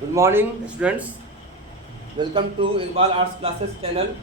Good morning students, welcome to Iqbal arts classes channel.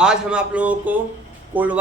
आज हम आप लोगों को कोल्ड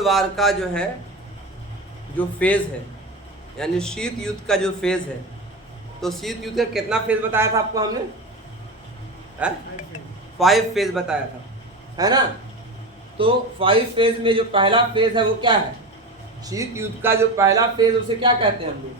वार का जो फेज़ है यानी शीत युद्ध का जो फेज़ है, तो शीत युद्ध का कितना फेज़ बताया था आपको हमने? 5 फेज़ बताया था, है ना। तो 5 फेज़ में जो पहला फेज़ है वो क्या है? शीत युद्ध का जो पहला फेज़ उसे क्या कहते हैं हम लोग?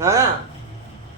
हाँ,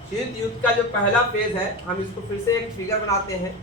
शीत युद्ध का जो पहला फेज है, हम इसको फिर से एक फिगर बनाते हैं।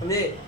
हमें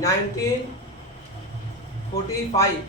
1945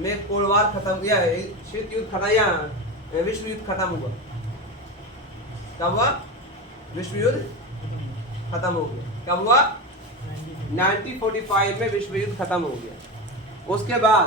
में कोल्ड वार खत्म किया है, शीत युद्ध खत्म या विश्व युद्ध खत्म हुआ। कब हुआ? विश्व युद्ध खत्म हो गया। कब हुआ? 1945 में विश्व युद्ध खत्म हो गया। उसके बाद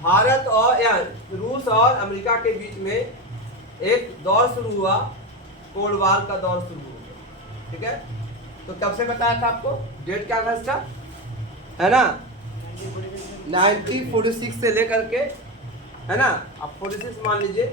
भारत और या रूस और अमेरिका के बीच में एक दौर शुरू हुआ, कोल्ड वार का दौर शुरू हुआ। ठीक है, तो कब से बताया था आपको? डेट क्या था इसका, है ना? 1946 से लेकर के, है ना, आप 46 मान लीजिए,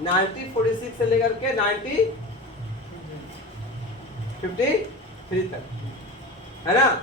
1946 से लेकर के 1953 तक, है ना।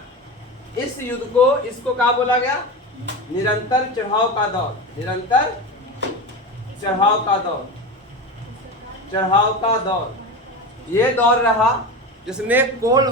इस युद्ध को, इसको क्या बोला गया? निरंतर चढ़ाव का दौर। निरंतर चढ़ाव का दौर, चढ़ाव का दौर, ये दौर रहा जिसमें कोल्ड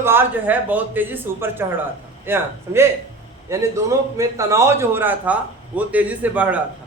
वार जो है बहुत तेजी से ऊपर चढ़ रहा था, या समझे, यानी दोनों में तनाव जो हो रहा था वो तेजी से बढ़ रहा था।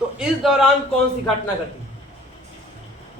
तो इस दौरान कौन सी घटना घटी?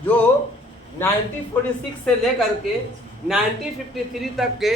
जो 1946 से लेकर के 1953 तक के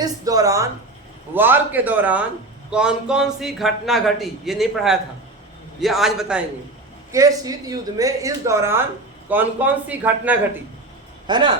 इस दौरान, वार के दौरान कौन कौन सी घटना घटी, ये नहीं पढ़ाया था, ये आज बताएंगे कि शीत युद्ध में इस दौरान कौन कौन सी घटना घटी, है ना।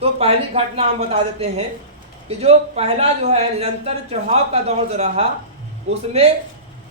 तो पहली घटना हम बता देते हैं कि जो पहला जो है निरंतर चढ़ाव का दौर जो रहा, उसमें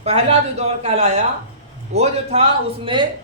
पहला जो दौर कहलाया वो जो था, उसमें,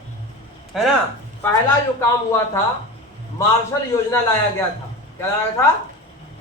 है ना, पहला जो काम हुआ था, मार्शल योजना लाया गया था। क्या लाया था?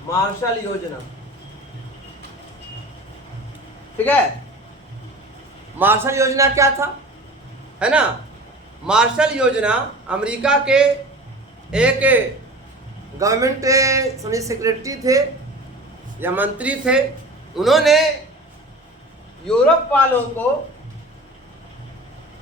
मार्शल योजना। ठीक है, मार्शल योजना क्या था, है ना। मार्शल योजना अमेरिका के एक गवर्नमेंट सेक्रेटरी थे या मंत्री थे, उन्होंने यूरोप वालों को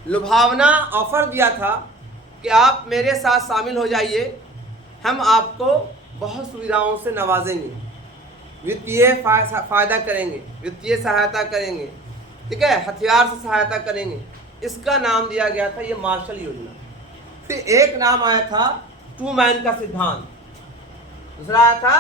लुभावना ऑफर दिया था कि आप मेरे साथ शामिल हो जाइए, हम आपको बहुत सुविधाओं से नवाजेंगे, वित्तीय फायदा करेंगे, वित्तीय सहायता करेंगे, ठीक है, हथियार से सहायता करेंगे। इसका नाम दिया गया था ये मार्शल योजना। फिर एक नाम आया था टू मैन का सिद्धांत, दूसरा आया था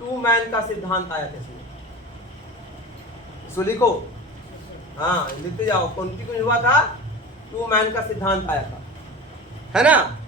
टू मैन का सिद्धांत आया था इसमें। इसको लिखो, हाँ लिखते जाओ, कौन हुआ था? टू मैन का सिद्धांत आया था, है ना।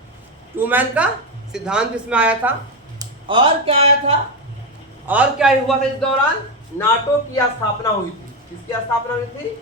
टू मैन का सिद्धांत इसमें आया था। और क्या आया था? और क्या हुआ था इस दौरान? नाटो की स्थापना हुई थी। किसकी स्थापना हुई थी?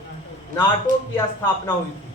नाटो की स्थापना हुई थी,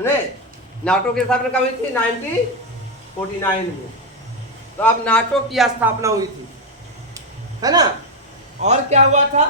है। नाटो की स्थापना कब हुई थी? 1949 में। तो अब नाटो की स्थापना हुई थी, है ना। और क्या हुआ था?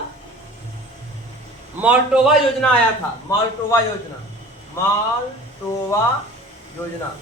मोल्टोवा योजना आया था। मोल्टोवा योजना, मोल्टोवा योजना,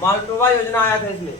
मोल्टोवा योजना आया था इसमें।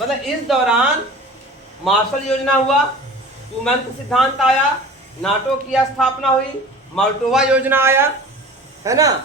मतलब इस दौरान मार्शल योजना हुआ, टू मैन का सिद्धांत आया, नाटो की स्थापना हुई, मोल्टोवा योजना आया, है ना।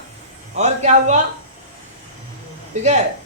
और क्या हुआ? ठीक है,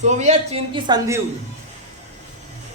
सोवियत चीन की संधि हुई।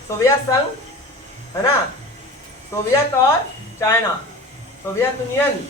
सोवियत संघ, है ना, सोवियत और चाइना, सोवियत यूनियन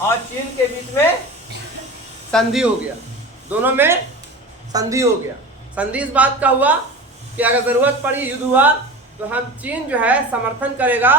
और चीन के बीच में संधि हो गया, दोनों में संधि हो गया। संधि इस बात का हुआ कि अगर जरूरत पड़ी, युद्ध हुआ, तो हम चीन जो है समर्थन करेगा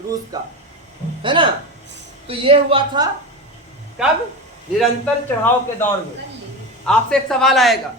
रूस का, है ना। तो ये हुआ था कब? निरंतर चढ़ाव के दौर में। आपसे एक सवाल आएगा,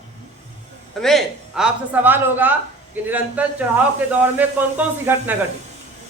हमें आपसे सवाल होगा कि निरंतर चढ़ाव के दौर में कौन कौन सी घटना घटी।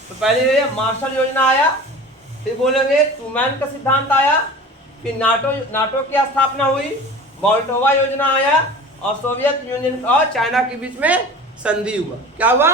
तो पहले मार्शल योजना आया, फिर बोलेंगे टू मैन का सिद्धांत आया, फिर नाटो की स्थापना हुई, मोल्टोवा योजना आया, और सोवियत यूनियन और चाइना के बीच में संधि हुआ। क्या हुआ?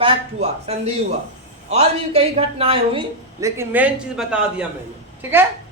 पैक्ट हुआ, संधि हुआ, और भी कई घटनाएं हुई, लेकिन मेन चीज बता दिया मैंने, ठीक है।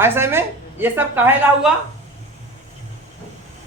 ऐसे में ये सब कहेला हुआ,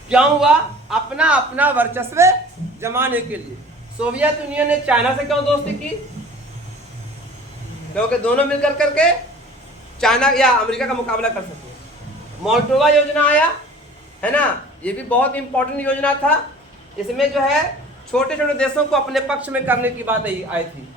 क्यों हुआ? अपना अपना वर्चस्व जमाने के लिए। सोवियत यूनियन ने चाइना से क्यों दोस्ती की? क्योंकि दोनों मिलकर करके चाइना या अमेरिका का मुकाबला कर सके। मोल्टोवा योजना आया है ना, ये भी बहुत इंपॉर्टेंट योजना था। इसमें जो है छोटे छोटे देशों को अपने पक्ष में करने की बात आई थी।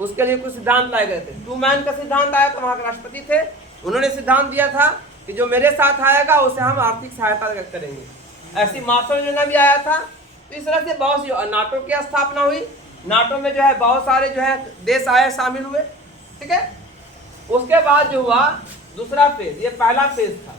उसके लिए कुछ सिद्धांत लाए गए थे। टू मैन का सिद्धांत आया था, वहाँ के राष्ट्रपति थे, उन्होंने सिद्धांत दिया था कि जो मेरे साथ आएगा उसे हम आर्थिक सहायता करेंगे। ऐसी मार्शल योजना भी आया था। तो इस तरह से बहुत सी नाटो की स्थापना हुई। नाटो में जो है बहुत सारे जो है देश आए, शामिल हुए, ठीक है। उसके बाद जो हुआ दूसरा फेज, ये पहला फेज था,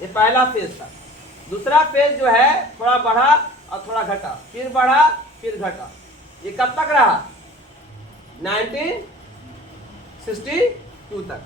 ये पहला फेज था। दूसरा फेज जो है थोड़ा बढ़ा और थोड़ा घटा, फिर बढ़ा फिर घटा। ये कब तक रहा? 1962 तक।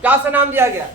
क्या सा नाम दिया गया?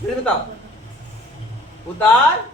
फिर बताओ। उतार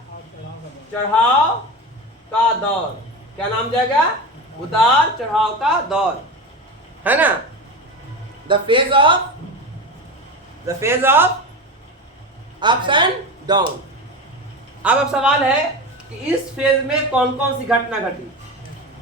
चढ़ाव का दौर। क्या नाम दिया गया? उतार चढ़ाव का दौर, है ना। The phase of ups and down. अब सवाल है कि इस फेज में कौन कौन सी घटना घटी।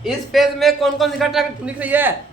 इस फेज में कौन कौन सी घटना लिख रही है?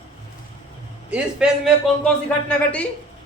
इस फेज में कौन कौन सी घटना घटी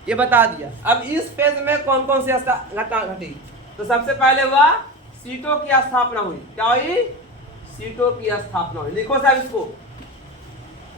ये बता दिया। अब इस फेज में कौन कौन सी घटना घटी? तो सबसे पहले हुआ सीटों की स्थापना हुई। क्या हुई? सीटों की स्थापना हुई। लिखो साहब इसको।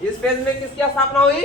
इस फेज में किसकी स्थापना हुई?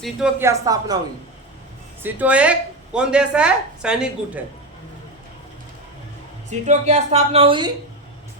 सीटों की स्थापना हुई। सीटों एक कौन देश है? सैनिक गुट है। सीटों की स्थापना हुई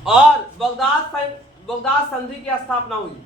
और बगदाद संधि की स्थापना हुई।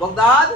बगदाद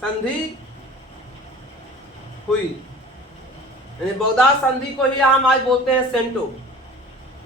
संधि हुई, यानी बगदाद संधि को ही हम आज बोलते हैं सेंटो।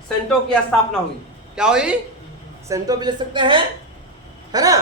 सेंटो की स्थापना हुई। क्या हुई? सेंटो भी ले सकते हैं, है ना।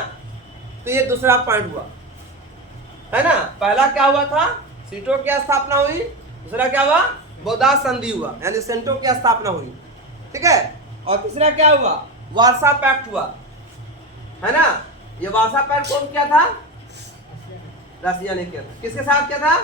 तो ये दूसरा पॉइंट हुआ, है ना। पहला क्या हुआ था? सीटों की स्थापना हुई। दूसरा क्या हुआ? बगदाद संधि हुआ, यानी सेंटो की स्थापना हुई, ठीक है। और तीसरा क्या हुआ? वार्सा पैक्ट हुआ, है ना। ये वार्सा पैक्ट कौन किया था? रसिया ने किया था। किसके साथ किया था?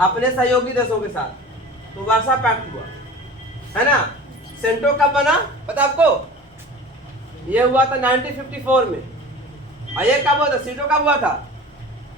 अपने सहयोगी देशों के साथ। तो वार्सा पैक्ट हुआ, है ना। सेंटो कब बना पता आपको? ये हुआ था 1954 में। और ये कब हुआ था? सीटो कब हुआ था?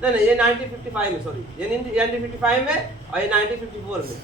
नहीं, ये 1955 में, सॉरी, ये 1955 में और ये 1954 में।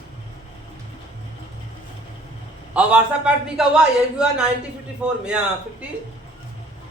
और वार्सा पैक्ट भी का हुआ, ये भी हुआ 1954 में,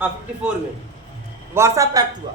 54 में वार्सा पैक्ट हुआ,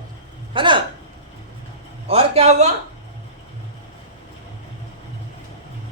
है ना। और क्या हुआ?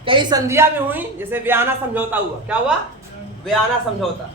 कई संधियां भी हुई, जैसे वियना समझौता हुआ। क्या हुआ? वियना समझौता।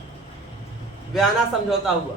वियना समझौता हुआ,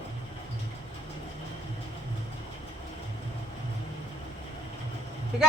ठीक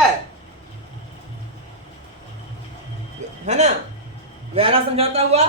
है ना। वियना समझौता हुआ,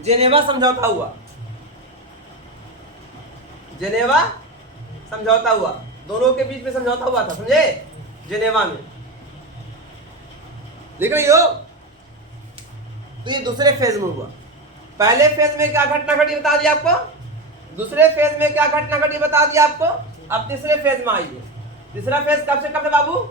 जेनेवा समझौता हुआ। जेनेवा समझौता हुआ, दोनों के बीच में समझौता हुआ था, समझे, जेनेवा में। देख रही हो? तो ये दूसरे फेज में हुआ। पहले फेज में क्या घटना घटी बता दिया आपको। दूसरे फेज में क्या घटना घटी बता दिया आपको। अब तीसरे फेज में आइए। तीसरा फेज कब से कब है बाबू?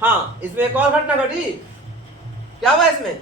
हाँ, इसमें एक और घटना घटी। क्या हुआ इसमें?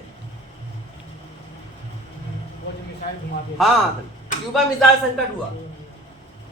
हाँ, क्यूबा मिसाइल संकट हुआ।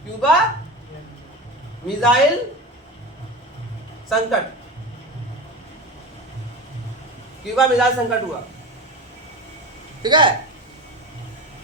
क्यूबा मिसाइल संकट, क्यूबा मिसाइल संकट हुआ, ठीक है।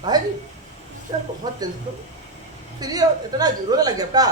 है जी, बहुत टेंशन, फिर ये इतना रोने लग गया आपका,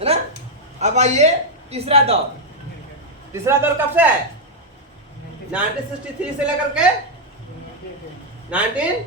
है ना। अब आइए तीसरा दौर। तीसरा दौर कब से है? 1963 से लेकर के 19।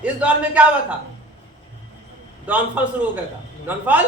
इस दौर में क्या हुआ था? डाउनफॉल शुरू हो गया था। डाउनफॉल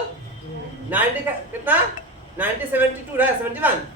90 कितना? 1972 रहा, 71,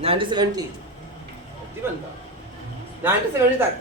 1970, 81 था, 1970 तक,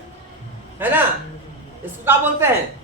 है ना। इसको क्या बोलते हैं?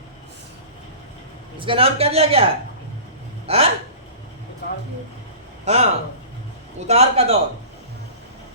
इसका नाम क्या दिया गया है? हाँ, उतार का दौर,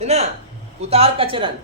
है ना। उतार का चरण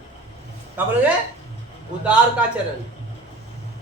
क्या बोलेंगे? उतार का चरण,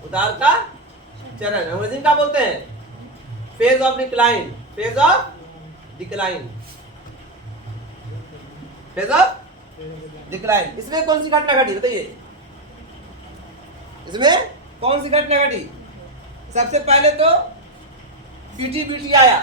उतार का चरण अंग्रेजी में क्या बोलते हैं? Phase of decline, phase of decline, phase of decline. इसमें कौन सी घटना घटी बताइए? इसमें कौन सी घटना घटी? सबसे पहले तो पीटी बीटी आया,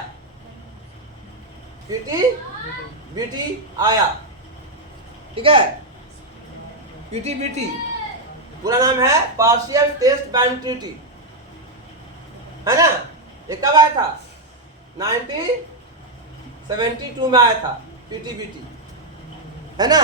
पीटी बीटी आया, ठीक है। पीटी बीटी पूरा नाम है पार्शियल टेस्ट बैंड ट्रीटी, है ना। ये कब आया था? 1972 में आया था पीटी बीटी, है ना।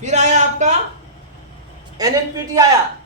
फिर आया आपका एनएनपीटी आया,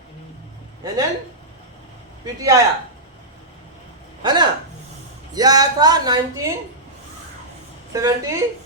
एनएनपीटी आया, है ना। यह आया था 1970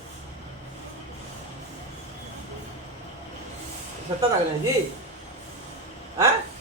तक नहीं जी,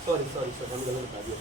सॉरी सॉरी सॉरी हम गलत बता दिया।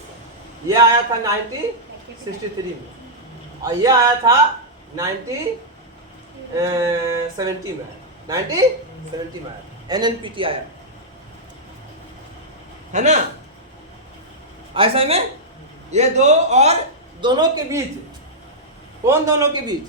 यह आया था 1963 में और यह आया था 1970 में, 1970 में आया एनएनपीटी आया, है ना। ऐसा में ये दो और दोनों के बीच, कौन दोनों के बीच?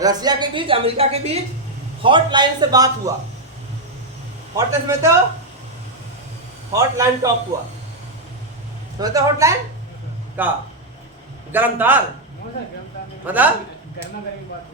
रशिया के बीच, अमेरिका के बीच हॉटलाइन से बात हुआ। हॉटलाइन में तो हॉटलाइन टॉक हुआ, समझते? हॉटलाइन का गरम तार मतलब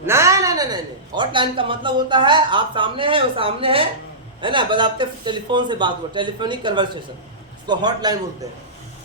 नहीं। हॉटलाइन का मतलब होता है आप सामने हैं, वो सामने है ना, बस आपके टेलीफोन से बात हुआ, टेलीफोनिक कन्वर्सेशन, उसको हॉटलाइन बोलते हैं।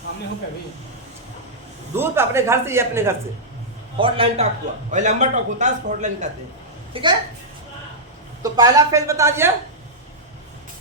सामने हो क्या भाई? दूर पे अपने घर से या अपने घर से हॉटलाइन टॉक हुआ, और लंबा टॉक होता है, उसको हॉटलाइन कहते हैं, ठीक है। तो पहला फेज बता दिया,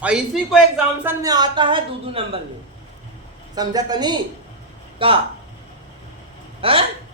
और इसी को एग्जामिनेशन में आता है 2 नंबर में, समझा तो नहीं का? है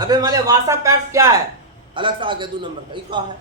अबे माले वासा पैट्स क्या है? अलग से आगे 2 नंबर का, ये क्या है?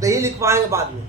तो ही लिखवाएंगे बाद में,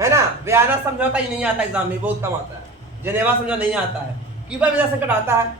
है ना। वियना समझौता ही नहीं आता एग्जाम में, बहुत कम आता है। जेनेवा समझौता नहीं आता है। क्यूबा वीजा संकट आता है।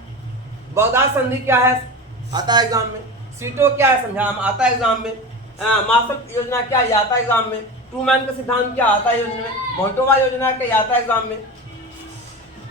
बगदाद संधि क्या है? आता है एग्जाम में। सीटो क्या है? समझा आता है एग्जाम में। मार्शल योजना क्या है? आता है एग्जाम में। ट्रूमैन का सिद्धांत क्या आता है योजना में। मोंटोवा योजना क्या आता है एग्जाम में,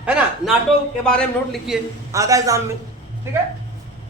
है ना। नाटो के बारे में नोट लिखिए, आता है एग्जाम में, ठीक है।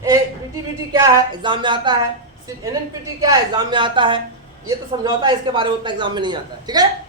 पीटीबीटी क्या है? एग्जाम में आता है। एनएनपीटी क्या है? एग्जाम में आता है। ये तो समझौता है, इसके बारे में उतना एग्जाम में नहीं आता है, ठीक है।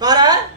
समझ रहा है?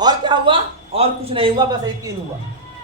और क्या हुआ? और कुछ नहीं हुआ, बस 1 हुआ।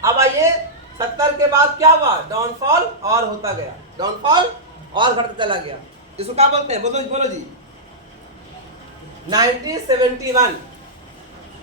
अब आइए 70 के बाद क्या हुआ? डाउनफॉल और होता गया, डाउनफॉल और घटता चला गया। इसको क्या बोलते हैं? बोलो जी। 1971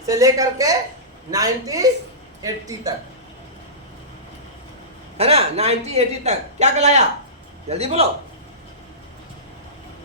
से लेकर के 1980 तक, है ना। 1980 तक क्या कहलाया? जल्दी बोलो।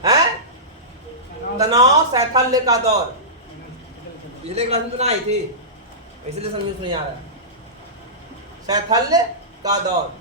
है तनाव शैथल्य का दौर। पिछले क्लास में तो ना आई थी, इसलिए समझ नहीं आ रहा। शैथल्य का दौर,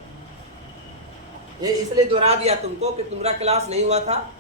ये इसलिए दोहरा दिया तुमको कि तुम्हारा क्लास नहीं हुआ था,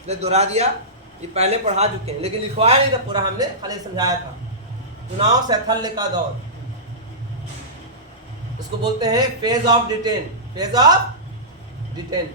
इसलिए दोहरा दिया। ये पहले पढ़ा चुके हैं, लेकिन लिखवाया नहीं था पूरा, हमने खाली समझाया था। चुनाव शैथल्य का दौर, इसको बोलते हैं phase of detain, phase of detain,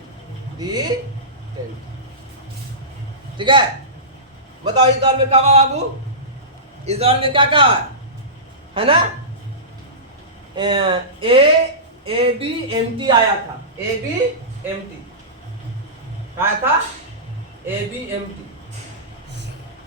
ठीक है। बताओ इस दौर में क्या हुआ बाबू? इस दौर में क्या कहा है ना? ABMT आया था। ABMT आया था, ABMT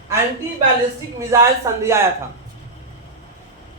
एंटी बैलिस्टिक मिसाइल संधि आया था,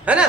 है ना।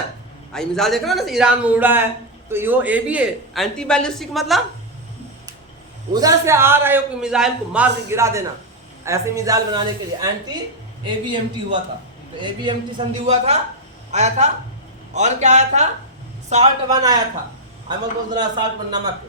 आई मिसाइल देख रहे हो ना, ईरान में उड़ा है, तो यो एबीए एंटी बैलिस्टिक मतलब उधर से आ रहे हो कि मिसाइल को मार के गिरा देना, ऐसे मिसाइल बनाने के लिए एंटी ABMT हुआ था। तो ABMT संधि हुआ था, आया था। और क्या आया था? SALT I आया था। अहमद बोल रहा SALT I नमक,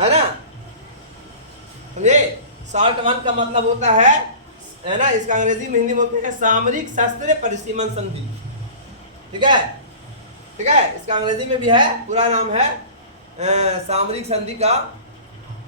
है ना। समझे? SALT I का मतलब होता है ना, इसका अंग्रेजी में हिंदी बोलते हैं सामरिक शस्त्र परिसीमन संधि, ठीक है, ठीक है। इसका अंग्रेजी में भी है, पूरा नाम है सामरिक संधि का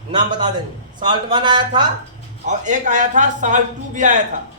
नाम बता देंगे। SALT I आया था, और एक आया था SALT II भी आया था।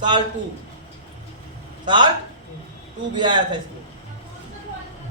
SALT II भी आया था इसमें,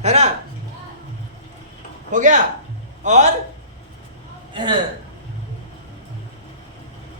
है ना। हो गया। और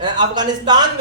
अफगानिस्तान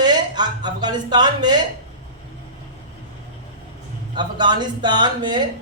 में अफगानिस्तान में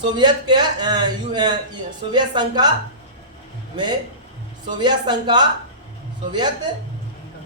सोवियत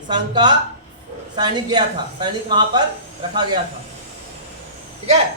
संघ का सैनिक गया था, सैनिक वहां पर रखा गया था। ठीक है,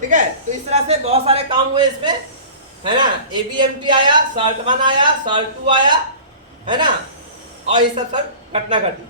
ठीक है। तो इस तरह से बहुत सारे काम हुए इसमें, है ना। ABMT आया, SALT 1 आया, SALT 2 आया, है ना, और ये सब घटना घटी।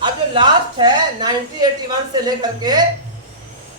अब जो लास्ट है 1981 से लेकर के,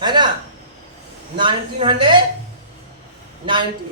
है ना, 1990,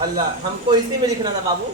अल्लाह, हमको इसी में लिखना था बाबू,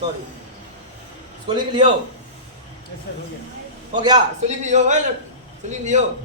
सॉरी, इसको लिख लियो, हो गया, इसको लिख लियो, लिख लियो,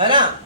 है ना।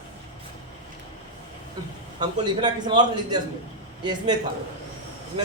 हमको लिखना किसी और से लिख दिया इसमें, ये इसमें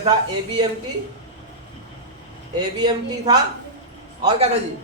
था ABMT था, और क्या था जी,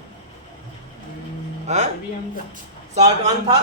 SALT 1 था,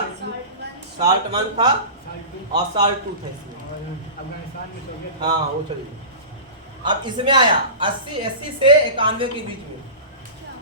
और SALT 2 था इसमें, हाँ वो चलिए। अब इसमें आया 80 से 91 के बीच में,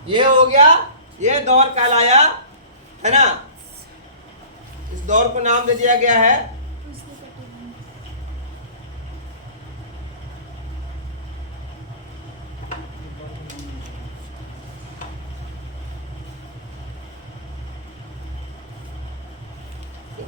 ये हो गया, ये दौर कहलाया, है ना। इस दौर को नाम दे दिया गया है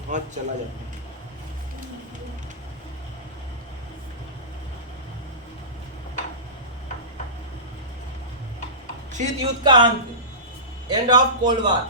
हाथ चला जाता है, शीत युद्ध का अंत, एंड ऑफ कोल्ड वार,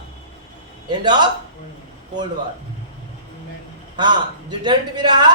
हाँ, डिटेंट भी रहा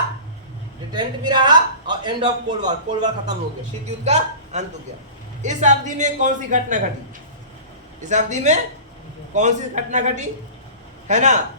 और एंड ऑफ कोल्ड वार खत्म हो गया, शीत युद्ध का अंत हो गया। इस अवधि में कौन सी घटना घटी, है ना।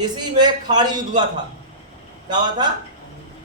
इसी में खाड़ी युद्ध हुआ था। क्या हुआ था?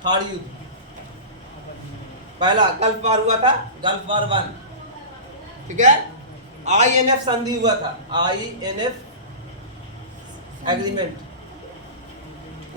खाड़ी युद्ध। पहला गल्फ वार हुआ था, गल्फ वार 1, ठीक है। INF संधि हुआ था, INF एग्रीमेंट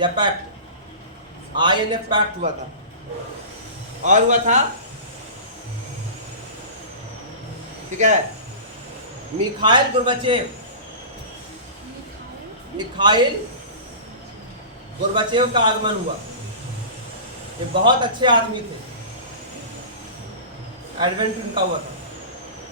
या पैक्ट, INF पैक्ट हुआ था। और हुआ था, ठीक है, मिखाइल गोर्बाचेव का आगमन हुआ। ये बहुत अच्छे आदमी थे, एडवेंट उनका हुआ था,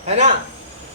है ना।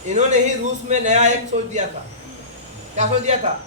इन्होंने ही रूस में नया एक सोच दिया था। क्या सोच दिया था?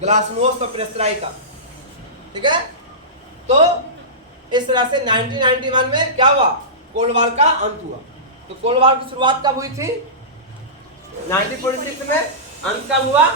ग्लासनोस्ट और पेरेस्ट्राइका, ठीक है। तो इस तरह से 1991 में क्या हुआ? कोल्ड वार का अंत हुआ। तो कोल्ड वार की शुरुआत कब हुई थी? 1946 में। अंत कब हुआ?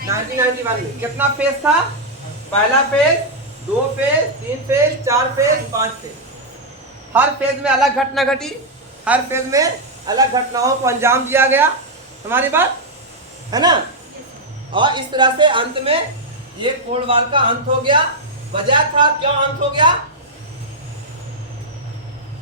1991 में। कितना फेज था? पहला phase, 2 phase, 3 phase, 4 phase, 5 phase. हर फेज में अलग घटना घटी, हर फेज में अलग घटनाओं को अंजाम दिया गया। हमारी बात है ना। और इस तरह से अंत में ये कोल्ड वार का अंत हो गया। वजह था, क्यों अंत हो गया?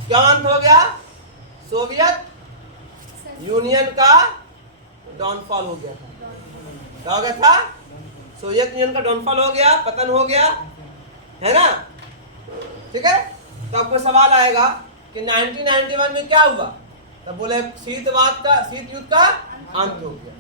क्यों अंत हो गया? सोवियत यूनियन का डाउनफॉल हो गया था। क्या हो गया था? सोवियत यूनियन का डाउनफॉल हो गया, पतन हो गया, है ना। ठीक है। तो आपको सवाल आएगा कि 1991 में क्या हुआ? तब बोले शीत युद्ध का अंत हो गया।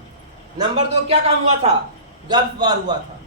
नंबर 2 क्या काम हुआ था? गल्फ वार हुआ था,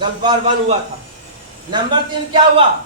गल्फ वार 1 हुआ था। नंबर 3 क्या हुआ?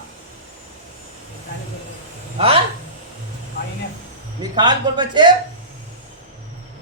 मिखाइल गोर्बाचेव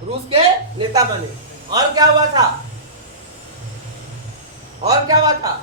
रूस के नेता बने। और क्या हुआ था?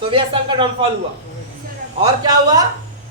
सोवियत संघ का डाउनफॉल हुआ। और क्या हुआ?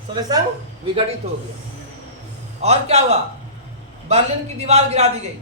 सोवियत संघ विघटित हो गया। और क्या हुआ? बर्लिन की दीवार गिरा दी गई।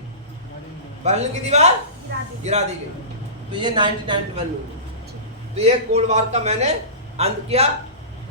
तो ये 1991 में हुआ। तो ये कोल्ड वार का मैंने अंत किया।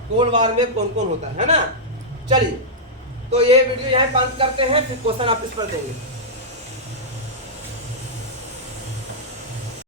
कोल्ड वार में कौन कौन होता है ना। चलिए, तो ये वीडियो यहाँ बंद करते हैं, फिर क्वेश्चन आप इस पर देंगे।